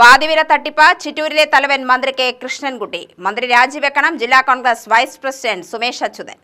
പാതിവില തട്ടിപ്പ് ചിറ്റൂരിലെ തലവൻ മന്ത്രി കെ കൃഷ്ണൻകുട്ടി. മന്ത്രി രാജിവെക്കണം. ജില്ലാ കോൺഗ്രസ് വൈസ് പ്രസിഡന്റ് സുമേഷ് അച്യുതൻ.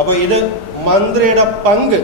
അപ്പോൾ ഇത് മന്ത്രിയുടെ പങ്ക്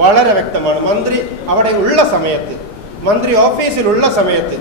വളരെ വ്യക്തമാണ്. മന്ത്രി അവിടെ ഉള്ള സമയത്ത്, മന്ത്രി ഓഫീസിലുള്ള സമയത്ത്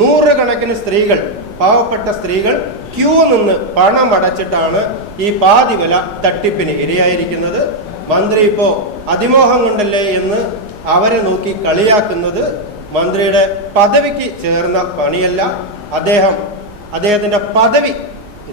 നൂറുകണക്കിന് സ്ത്രീകൾ, പാവപ്പെട്ട സ്ത്രീകൾ ക്യൂ നിന്ന് പണം അടച്ചിട്ടാണ് ഈ പാതിവില തട്ടിപ്പിന് ഇരയായിരിക്കുന്നത്. മന്ത്രി ഇപ്പോൾ അതിമോഹം കൊണ്ടല്ലേ എന്ന് അവരെ നോക്കി കളിയാക്കുന്നത് മന്ത്രിയുടെ പദവിക്ക് ചേർന്ന പണിയല്ല. അദ്ദേഹത്തിൻ്റെ പദവി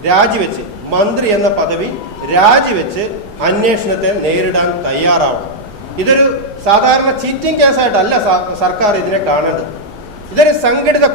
രാജിവെച്ച്, മന്ത്രി എന്ന പദവി രാജിവെച്ച് അന്വേഷണത്തെ നേരിടാൻ തയ്യാറാവണം. ഇതൊരു സാധാരണ ചീറ്റിംഗ് കേസായിട്ടല്ല സർക്കാർ ഇതിനെ കാണേണ്ടത്. ഇതൊരു സംഘടിത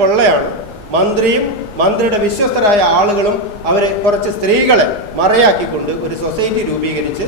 കൊള്ളയാണ്. മന്ത്രിയും മന്ത്രിയുടെ വിശ്വസ്തരായ ആളുകളും അവരെ കുറച്ച് സ്ത്രീകളെ മറയാക്കിക്കൊണ്ട് ഒരു സൊസൈറ്റി രൂപീകരിച്ച്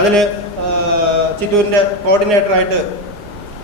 അതിൽ ചിറ്റൂരിൻ്റെ കോർഡിനേറ്ററായിട്ട്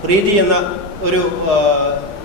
പ്രീതി എന്ന ഒരു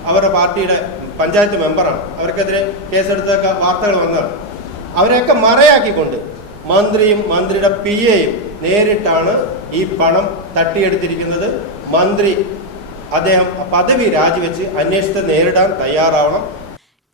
അവരുടെ പാർട്ടിയുടെ പഞ്ചായത്ത് മെമ്പറാണ്. അവർക്കെതിരെ കേസെടുത്തൊക്കെ വാർത്തകൾ വന്നതാണ്. അവരെയൊക്കെ മറയാക്കിക്കൊണ്ട് മന്ത്രിയും മന്ത്രിയുടെ PAയും നേരിട്ടാണ് ഈ പണം തട്ടിയെടുത്തിരിക്കുന്നത്. അദ്ദേഹം പദവി രാജിവെച്ച് അന്വേഷണത്തെ നേരിടാൻ തയ്യാറാവണം.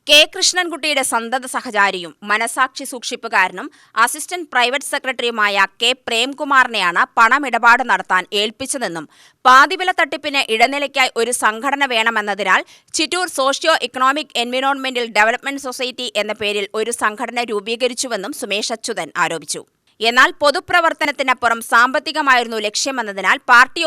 കെ കൃഷ്ണൻകുട്ടിയുടെ സന്തത സഹചാരിയും മനസാക്ഷി സൂക്ഷിപ്പുകാരനും അസിസ്റ്റന്റ് പ്രൈവറ്റ് സെക്രട്ടറിയുമായ കെ പ്രേംകുമാറിനെയാണ് പണമിടപാട് നടത്താൻ ഏൽപ്പിച്ചതെന്നും പാതിവില തട്ടിപ്പിന് ഇടനിലയ്ക്കായി ഒരു സംഘടന വേണമെന്നതിനാൽ Chittur socio economic environmental development society എന്ന പേരിൽ ഒരു സംഘടന രൂപീകരിച്ചുവെന്നും സുമേഷ് അച്യുതൻ ആരോപിച്ചു. എന്നാൽ പൊതുപ്രവർത്തനത്തിനപ്പുറം സാമ്പത്തികമായിരുന്നു ലക്ഷ്യമെന്നതിനാൽ പാർട്ടി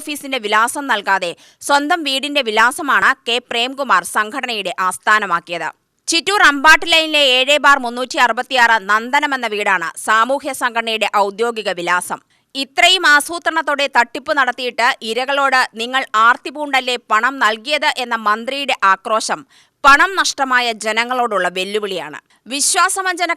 ഓഫീസിന്റെ വിലാസം നൽകാതെ സ്വന്തം വീടിന്റെ വിലാസമാണ് കെ പ്രേംകുമാർ സംഘടനയുടെ ആസ്ഥാനമാക്കിയത്. ചിറ്റൂർ അമ്പാട്ട് ലൈനിലെ 7/366 നന്ദനം എന്ന വീടാണ് സാമൂഹ്യ സംഘടനയുടെ ഔദ്യോഗിക വിലാസം. ഇത്രയും ആസൂത്രണത്തോടെ തട്ടിപ്പ് നടത്തിയിട്ട് ഇരകളോട് നിങ്ങൾ ആർത്തി പൂണ്ടല്ലേ പണം നൽകിയത് എന്ന മന്ത്രിയുടെ ആക്രോശം പണം നഷ്ടമായ ജനങ്ങളോടുള്ള വെല്ലുവിളിയാണ്. വിശ്വാസവഞ്ചന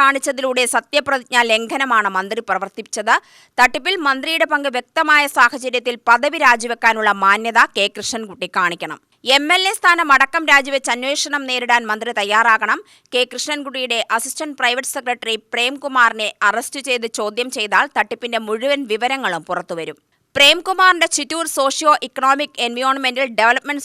കാണിച്ചതിലൂടെ സത്യപ്രതിജ്ഞാ ലംഘനമാണ് മന്ത്രി പ്രവർത്തിച്ചത്. തട്ടിപ്പിൽ മന്ത്രിയുടെ പങ്ക് വ്യക്തമായ സാഹചര്യത്തിൽ പദവി രാജിവെക്കാനുള്ള മാന്യത കെ കൃഷ്ണൻകുട്ടി കാണിക്കണം. MLA സ്ഥാനം അടക്കം രാജിവെച്ച് അന്വേഷണം നേരിടാൻ മന്ത്രി തയ്യാറാകണം. കെ കൃഷ്ണൻകുട്ടിയുടെ അസിസ്റ്റന്റ് പ്രൈവറ്റ് സെക്രട്ടറി പ്രേംകുമാറിനെ അറസ്റ്റ് ചെയ്ത് ചോദ്യം ചെയ്താൽ തട്ടിപ്പിന്റെ മുഴുവൻ വിവരങ്ങളും പുറത്തുവരും. പ്രേംകുമാറിന്റെ Chittur socio economic environmental development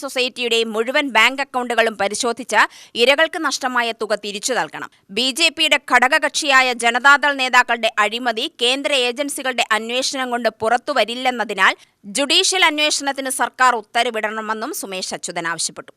സൊസൈറ്റിയുടെ മുഴുവൻ ബാങ്ക് അക്കൗണ്ടുകളും പരിശോധിച്ച് ഇരകൾക്ക് നഷ്ടമായ തുക തിരിച്ചു നൽകണം. BJPയുടെ ഘടകകക്ഷിയായ ജനതാദൾ നേതാക്കളുടെ അഴിമതി കേന്ദ്ര ഏജൻസികളുടെ അന്വേഷണം കൊണ്ട് പുറത്തുവരില്ലെന്നതിനാൽ ജുഡീഷ്യൽ അന്വേഷണത്തിന് സർക്കാർ ഉത്തരവിടണമെന്നും സുമേഷ് അച്യുതൻ ആവശ്യപ്പെട്ടു.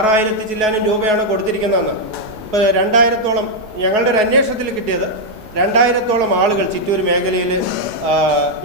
6000 ചില്ലാനും രൂപയാണ് കൊടുത്തിരിക്കുന്നതെന്ന്. ഇപ്പോൾ 2000-ഓളം ഞങ്ങളുടെ ഒരു അന്വേഷണത്തിൽ കിട്ടിയത് 2000-ഓളം ആളുകൾ ചിറ്റൂർ മേഖലയിൽ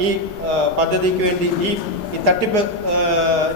ഈ പദ്ധതിക്ക് വേണ്ടി ഈ തട്ടിപ്പ്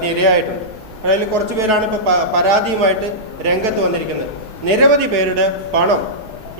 ഇരയായിട്ടുണ്ട്. അതിൽ കുറച്ച് പേരാണ് ഇപ്പോൾ പരാതിയുമായിട്ട് രംഗത്ത് വന്നിരിക്കുന്നത്. നിരവധി പേരുടെ പണം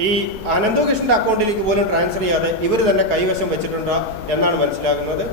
ഈ അനന്തകൃഷ്ണൻ്റെ അക്കൗണ്ടിലേക്ക് പോലും ട്രാൻസ്ഫർ ചെയ്യാതെ ഇവർ തന്നെ കൈവശം വെച്ചിട്ടുണ്ടോ എന്നാണ് മനസ്സിലാക്കുന്നത്.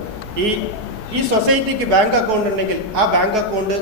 ഈ സൊസൈറ്റിക്ക് ബാങ്ക് അക്കൗണ്ട് ഉണ്ടെങ്കിൽ ആ ബാങ്ക് അക്കൗണ്ട്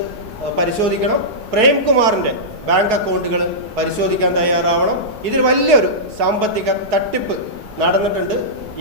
പരിശോധിക്കണം. പ്രേംകുമാറിൻ്റെ ബാങ്ക് അക്കൗണ്ടുകൾ പരിശോധിക്കാൻ തയ്യാറാവണം. ഇതിൽ വലിയൊരു സാമ്പത്തിക തട്ടിപ്പ് നടന്നിട്ടുണ്ട്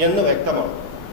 എന്ന് വ്യക്തമാണ്.